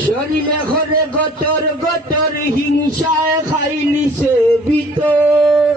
শরীরে ঘরে গতর গতর হিংসায় খাইলিছে ভিতর,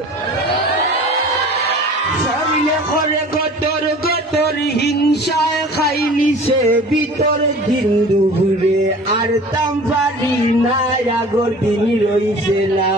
শরীরে ঘরে গতর গতর হিংসায় খাইলিছে ভিতর। দিন দুপুরে আর তাম পারি না, আগর দিন রইছে না,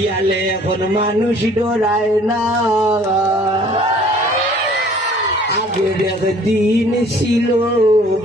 ইয়ালে এখন মানুষ ডরায় না। আগের একদিন ছিল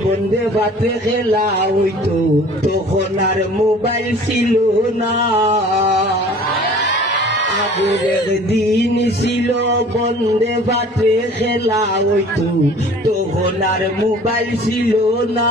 বন্ধে ভাতে খেলা হইতো, তখন আর মোবাইল ছিল না। আগের একদিন ছিল বন্ধে ভাতে খেলা হইতো, তখন আর মোবাইল ছিল না।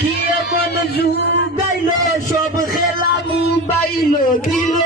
কি এমন যুগ আইল, সব খেলা মোবাইল দিল।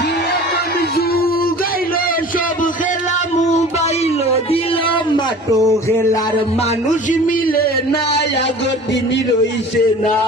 কি এমন যুগ আইল, সব খেলা মোবাইল দিল। মাটো খেলার মানুষ মিলে না, আগর দিন রইছে না,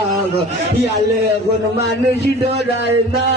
ইয়ালে এখন মানুষ ডরায় না।